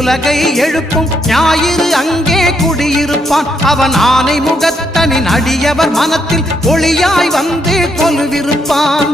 உலகை எழுப்பும் ஞாயிறு அங்கே குடியிருப்பான். அவன் ஆனை முகத்தனின் அடியவர் மனத்தில் ஒளியாய் வந்து கொலுவிருப்பான்.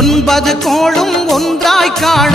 ஒன்பது கோளும் ஒன்றாய் காண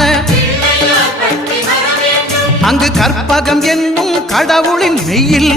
அங்கு கற்பகம் என்னும் கடவுளின் மெய்யில்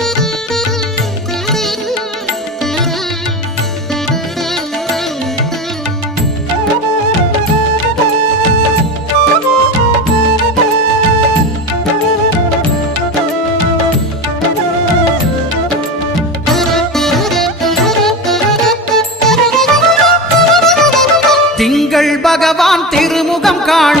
திங்கள் பகவான் திருமுகம் காண